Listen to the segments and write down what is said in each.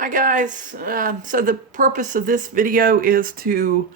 Hi guys, so the purpose of this video is to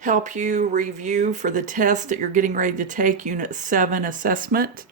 help you review for the test that you're getting ready to take, Unit 7 assessment.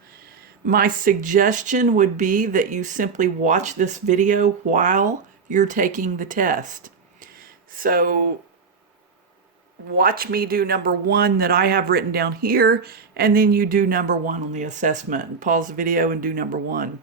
My suggestion would be that you simply watch this video while you're taking the test. So watch me do number 1 that I have written down here, and then you do number 1 on the assessment, and pause the video and do number 1.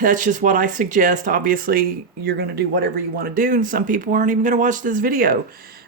That's just what I suggest. Obviously, you're going to do whatever you want to do, and some people aren't even going to watch this video.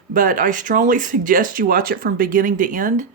But I strongly suggest you watch it from beginning to end,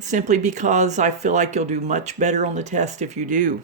simply because I feel like you'll do much better on the test if you do.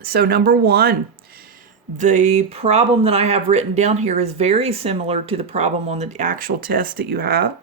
So number 1, the problem that I have written down here is very similar to the problem on the actual test that you have.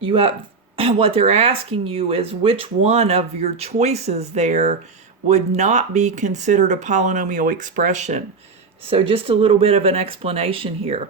What they're asking you is which one of your choices there would not be considered a polynomial expression. So just a little bit of an explanation here.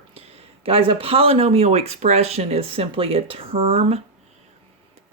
Guys, a polynomial expression is simply a term,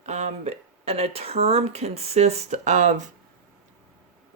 and a term consists of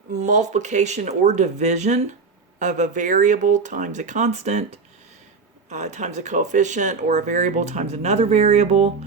multiplication or division of a variable times a constant, times a coefficient, or a variable times another variable.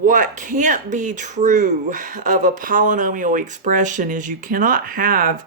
What can't be true of a polynomial expression is you cannot have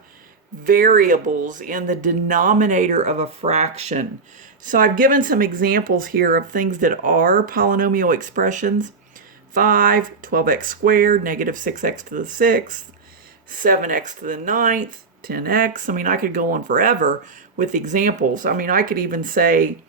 variables in the denominator of a fraction. So I've given some examples here of things that are polynomial expressions. 5, 12x squared, negative 6x to the 6th, 7x to the 9th, 10x. I mean, I could go on forever with examples. I mean, I could even say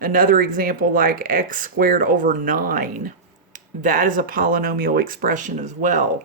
another example like x squared over 9. That is a polynomial expression as well.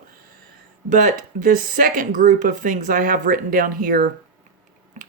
But the second group of things I have written down here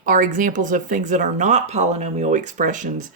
are examples of things that are not polynomial expressions.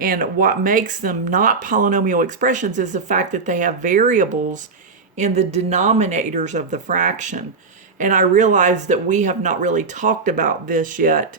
And what makes them not polynomial expressions is the fact that they have variables in the denominators of the fraction. And I realize that we have not really talked about this yet,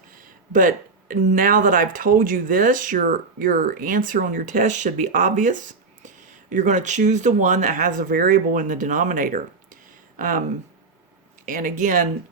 but now that I've told you this, your answer on your test should be obvious. You're going to choose the one that has a variable in the denominator. And again,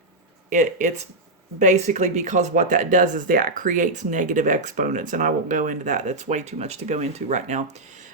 it's basically because what that does is that creates negative exponents. And I won't go into that. That's way too much to go into right now.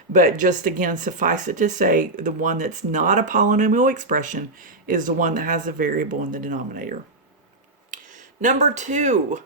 But just again, suffice it to say, the one that's not a polynomial expression is the one that has a variable in the denominator. Number 2.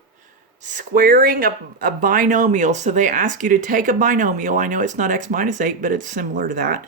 Squaring a binomial. So they ask you to take a binomial. I know it's not x minus 8, but it's similar to that.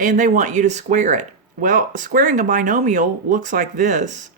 And they want you to square it. Well, squaring a binomial looks like this.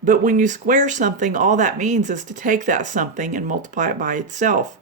But when you square something, all that means is to take that something and multiply it by itself.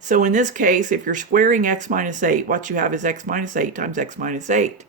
So in this case, if you're squaring x minus 8, what you have is x minus 8 times x minus 8.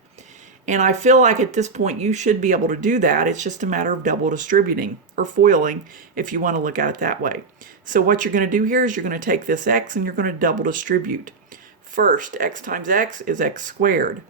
And I feel like at this point you should be able to do that. It's just a matter of double distributing or foiling if you want to look at it that way. So what you're going to do here is you're going to take this x and you're going to double distribute. First, x times x is x squared.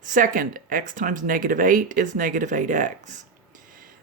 Second, x times negative 8 is negative 8x.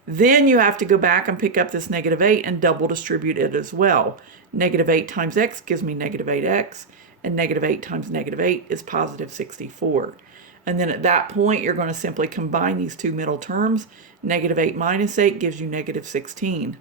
Then you have to go back and pick up this negative 8 and double distribute it as well. Negative 8 times x gives me negative 8x, and negative 8 times negative 8 is positive 64. And then at that point, you're going to simply combine these two middle terms. Negative 8 minus 8 gives you negative 16.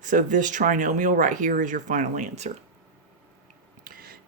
So this trinomial right here is your final answer.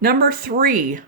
Number 3,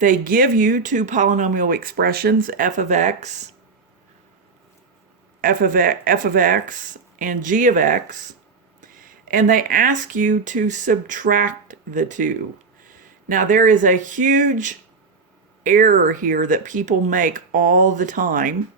they give you two polynomial expressions, f of x, and g of x, and they ask you to subtract the two. Now there is a huge error here that people make all the time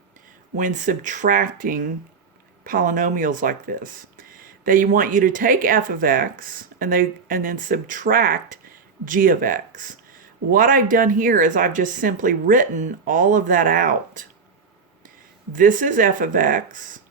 when subtracting polynomials like this. They want you to take f of x and then subtract g of x. What I've done here is I've just simply written all of that out. This is f of x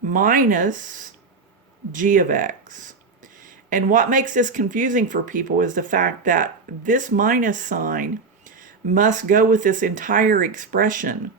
minus g of x. And what makes this confusing for people is the fact that this minus sign must go with this entire expression.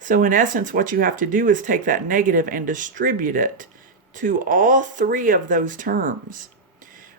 So in essence, what you have to do is take that negative and distribute it to all three of those terms,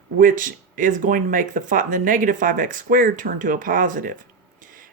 which is going to make the negative 5x squared turn to a positive.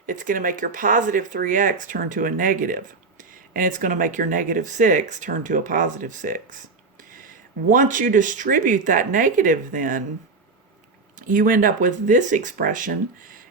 It's going to make your positive 3x turn to a negative. And it's going to make your negative 6 turn to a positive 6. Once you distribute that negative, then you end up with this expression,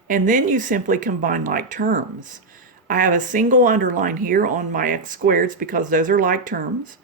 and then you simply combine like terms. I have a single underline here on my x squareds because those are like terms.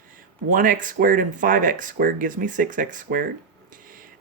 1x squared and 5x squared gives me 6x squared.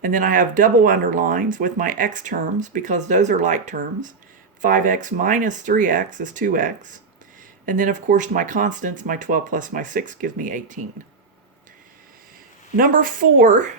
And then I have double underlines with my x terms because those are like terms. 5x minus 3x is 2x. And then, of course, my constants, my 12 plus my 6 gives me 18. Number 4,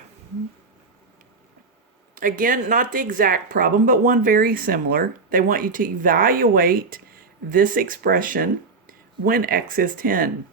again, not the exact problem, but one very similar. They want you to evaluate this expression when x is 10.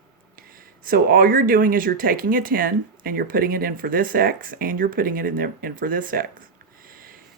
So all you're doing is you're taking a 10 and you're putting it in for this x and you're putting it in for this x.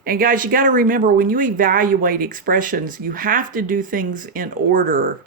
And guys, you got to remember when you evaluate expressions, you have to do things in order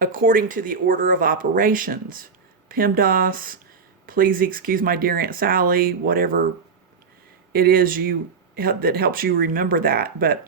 according to the order of operations. PEMDAS, please excuse my dear Aunt Sally, whatever it is that helps you remember that. But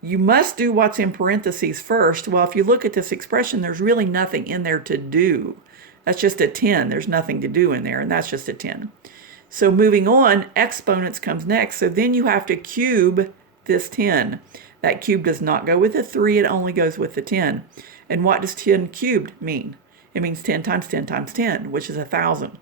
you must do what's in parentheses first. Well, if you look at this expression, there's really nothing in there to do. That's just a 10. There's nothing to do in there, and that's just a 10. So moving on, exponents comes next. So then you have to cube this 10. That cube does not go with the 3. It only goes with the 10. And what does 10 cubed mean? It means 10 times 10 times 10, which is 1,000.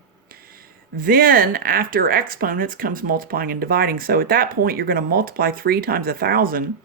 Then after exponents comes multiplying and dividing. So at that point, you're going to multiply 3 times 1,000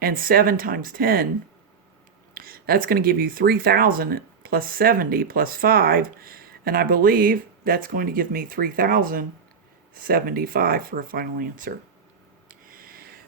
and 7 times 10. That's going to give you 3,000 plus 70 plus 5. And I believe that's going to give me 3,075 for a final answer.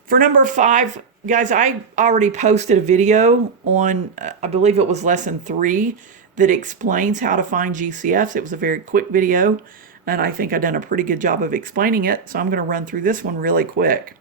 For number 5, guys, I already posted a video on, I believe it was lesson 3, that explains how to find GCFs. It was a very quick video, and I think I've done a pretty good job of explaining it, so I'm going to run through this one really quick.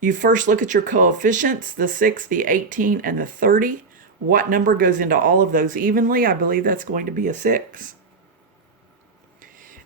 You first look at your coefficients, the 6, the 18, and the 30. What number goes into all of those evenly? I believe that's going to be a 6.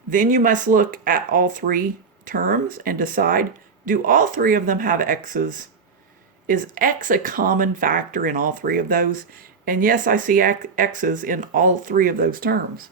Then you must look at all 3 terms and decide, do all 3 of them have x's? Is x a common factor in all 3 of those? And yes, I see x's in all 3 of those terms.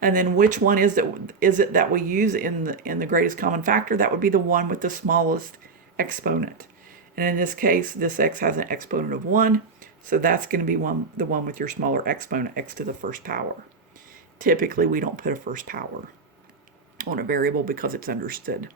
And then which one is it that we use in the greatest common factor? That would be the one with the smallest exponent. And in this case, this x has an exponent of 1, so that's going to be the one with your smaller exponent, x to the first power. Typically, we don't put a first power on a variable because it's understood.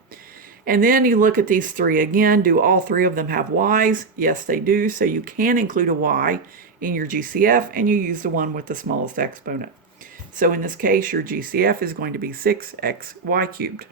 And then you look at these 3 again. Do all 3 of them have y's? Yes, they do. So you can include a y in your GCF, and you use the one with the smallest exponent. So in this case, your GCF is going to be 6xy cubed.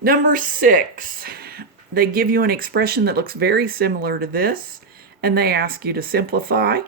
Number 6, they give you an expression that looks very similar to this, and they ask you to simplify.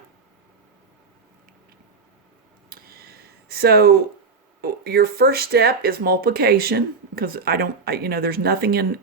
So your first step is multiplication, because there's nothing in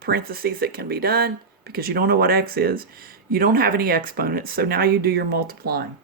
parentheses that can be done because you don't know what x is. You don't have any exponents, so now you do your multiplying.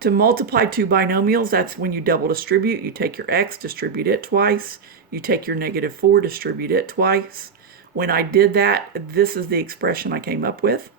To multiply 2 binomials, that's when you double distribute. You take your x, distribute it twice. You take your -4, distribute it twice. When I did that, this is the expression I came up with.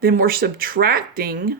Then we're subtracting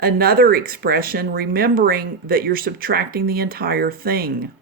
another expression, remembering that you're subtracting the entire thing.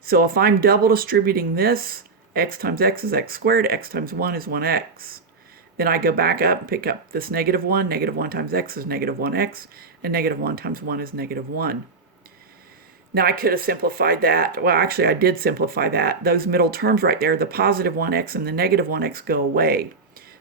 So if I'm double distributing this, x times x is x squared, x times 1 is 1x. Then I go back up and pick up this -1. -1 times x is -1x, and -1 times 1 is -1. Now I could have simplified that. Well, actually I did simplify that. Those middle terms right there, the positive 1x and the -1x go away.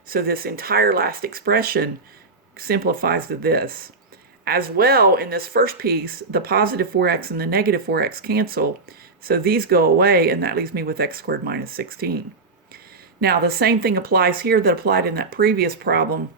So this entire last expression simplifies to this. As well, in this first piece, the positive 4x and the -4x cancel. So these go away, and that leaves me with x squared minus 16. Now, the same thing applies here that applied in that previous problem.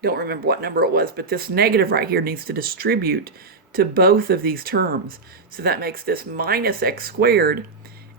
Don't remember what number it was, but this negative right here needs to distribute to both of these terms. So that makes this minus x squared,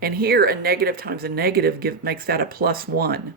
and here a negative times a negative makes that a +1.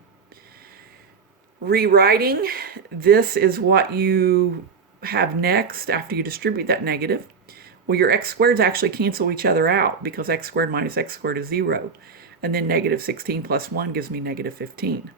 Rewriting, this is what you have next after you distribute that negative. Well, your x squareds actually cancel each other out because x squared minus x squared is 0. And then -16 plus 1 gives me -15.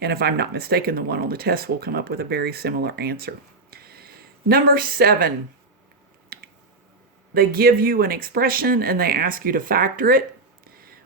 And if I'm not mistaken, the one on the test will come up with a very similar answer. Number 7, they give you an expression and they ask you to factor it.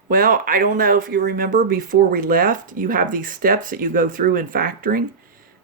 Well, I don't know if you remember before we left, you have these steps that you go through in factoring.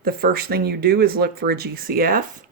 The first thing you do is look for a GCF.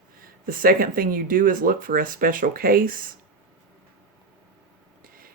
The second thing you do is look for a special case.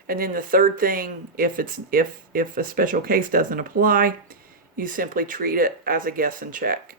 And then the third thing, if a special case doesn't apply, you simply treat it as a guess and check.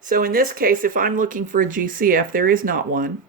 So in this case, if I'm looking for a GCF, there is not one.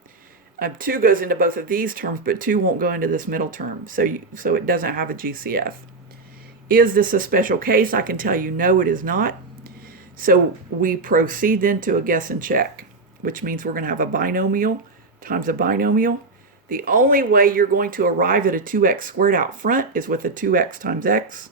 2 goes into both of these terms, but 2 won't go into this middle term, so it doesn't have a GCF. Is this a special case? I can tell you no, it is not. So we proceed then to a guess and check, which means we're going to have a binomial times a binomial. The only way you're going to arrive at a 2x squared out front is with a 2x times x.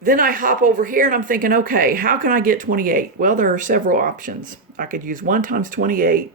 Then I hop over here and I'm thinking, okay, how can I get 28? Well, there are several options. I could use 1 times 28.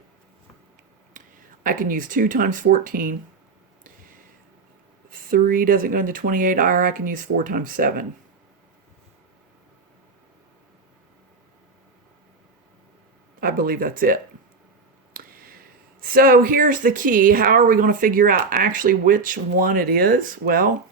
I can use 2 times 14. 3 doesn't go into 28, or I can use 4 times 7. I believe that's it. So here's the key. How are we going to figure out actually which one it is? Well,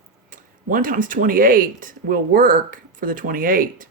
1 times 28 will work for the 28.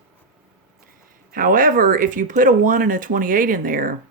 However, if you put a 1 and a 28 in there,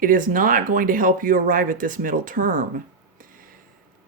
it is not going to help you arrive at this middle term.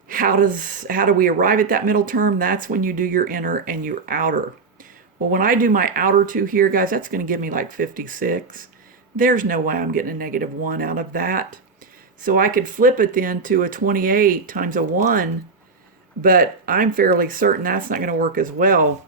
How do we arrive at that middle term? That's when you do your inner and your outer. Well, when I do my outer 2 here, guys, that's going to give me like 56. There's no way I'm getting a negative 1 out of that. So I could flip it then to a 28 times a 1, but I'm fairly certain that's not going to work as well,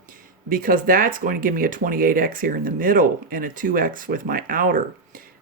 because that's going to give me a 28x here in the middle and a 2x with my outer.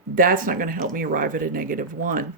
That's not going to help me arrive at a negative 1.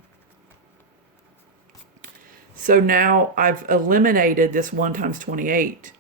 So now I've eliminated this 1 times 28.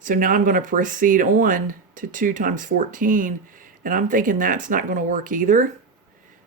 So now I'm going to proceed on to 2 times 14, and I'm thinking that's not going to work either.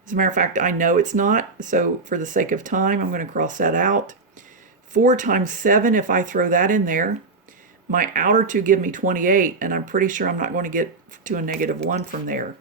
As a matter of fact, I know it's not, so for the sake of time, I'm going to cross that out. 4 times 7, if I throw that in there, my outer 2 give me 28, and I'm pretty sure I'm not going to get to a negative 1 from there.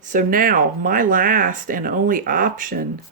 So now my last and only option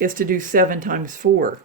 is to do 7 times 4.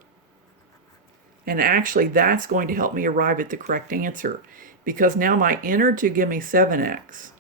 And actually, that's going to help me arrive at the correct answer, because now my inner 2 give me 7x,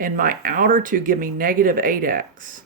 and my outer 2 give me negative 8x.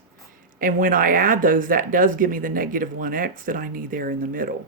And when I add those, that does give me the negative 1x that I need there in the middle.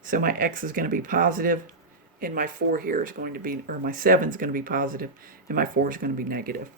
So my x is going to be positive, and my 4 here is going to be, or my 7 is going to be positive, and my 4 is going to be negative.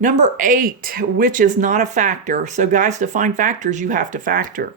Number 8, which is not a factor. So guys, to find factors, you have to factor.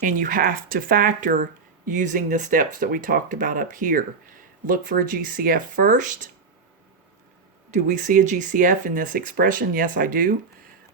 And you have to factor using the steps that we talked about up here. Look for a GCF first. Do we see a GCF in this expression? Yes, I do.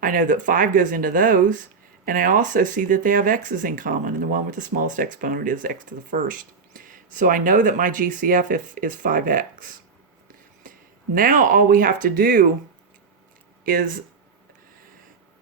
I know that 5 goes into those, and I also see that they have x's in common, and the one with the smallest exponent is x to the first. So I know that my GCF is 5x. Now all we have to do is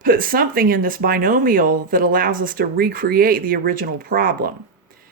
put something in this binomial that allows us to recreate the original problem.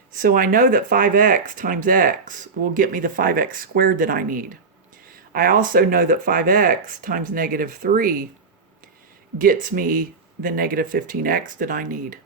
So I know that 5x times x will get me the 5x squared that I need. I also know that 5x times negative 3 gets me the negative 15x that I need.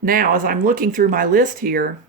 Now, as I'm looking through my list here,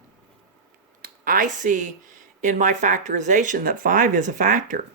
I see in my factorization that 5 is a factor.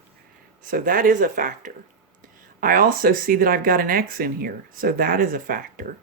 So that is a factor. I also see that I've got an x in here, so that is a factor.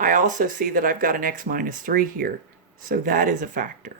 I also see that I've got an x minus 3 here, so that is a factor.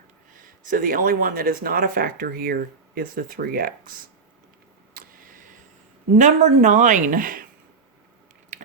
So the only one that is not a factor here is the 3x. Number 9.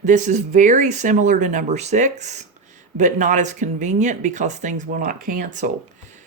This is very similar to number 6, but not as convenient because things will not cancel.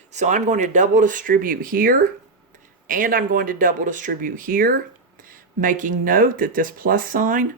So I'm going to double distribute here, and I'm going to double distribute here, making note that this plus sign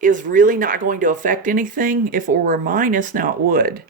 is really not going to affect anything. If it were a minus, now it would.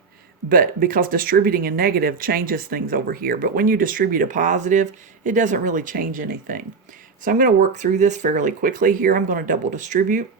But because distributing a negative changes things over here. But when you distribute a positive, it doesn't really change anything. So I'm going to work through this fairly quickly. Here I'm going to double distribute.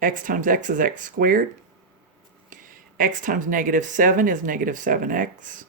X times x is x squared. X times negative 7 is negative 7x.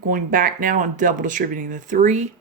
Going back now and double distributing the 3.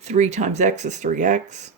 3 times x is 3x.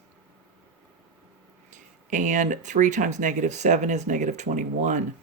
and 3 times negative 7 is negative 21.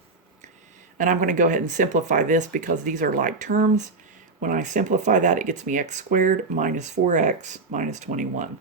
And I'm going to go ahead and simplify this because these are like terms. When I simplify that, it gets me x squared minus 4x minus 21.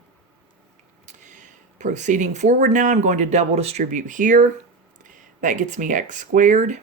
Proceeding forward now, I'm going to double distribute here. That gets me x squared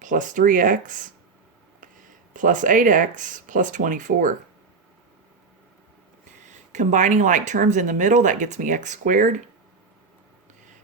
plus 3x plus 8x plus 24. Combining like terms in the middle, that gets me x squared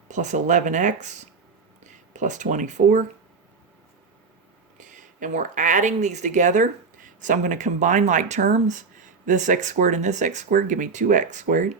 plus 11x plus 24. And we're adding these together. So I'm going to combine like terms. This x squared and this x squared give me 2x squared.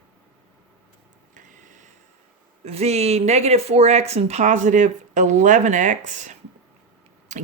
The negative 4x and positive 11x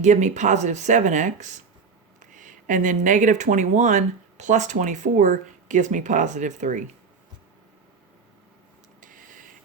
give me positive 7x. And then negative 21 plus 24 gives me positive 3.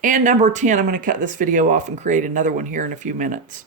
And number 10, I'm going to cut this video off and create another one here in a few minutes.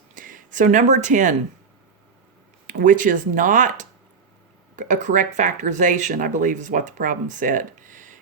So number 10, which is not a correct factorization, I believe is what the problem said.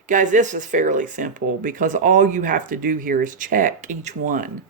Guys, this is fairly simple because all you have to do here is check each one.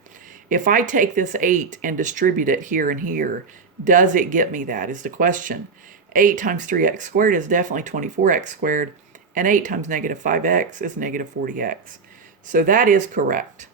If I take this 8 and distribute it here and here, does it get me that is the question. 8 times 3x squared is definitely 24x squared, and 8 times negative 5x is negative 40x. So that is correct.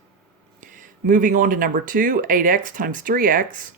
Moving on to number 2, 8x times 3x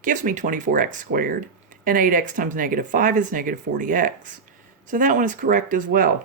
gives me 24x squared, and 8x times negative 5 is negative 40x. So that one is correct as well.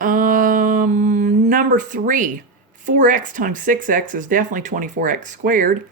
Number 3, 4x times 6x is definitely 24x squared.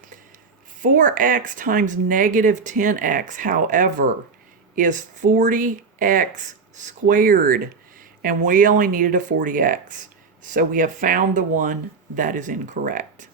4x times negative 10x, however, is 40x squared, and we only needed a 40x. So we have found the one that is incorrect.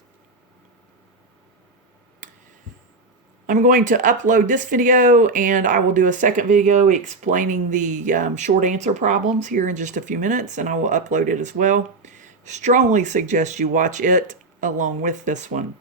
I'm going to upload this video, and I will do a second video explaining the short answer problems here in just a few minutes, and I will upload it as well. Strongly suggest you watch it along with this one,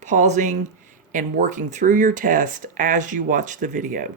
pausing and working through your test as you watch the video.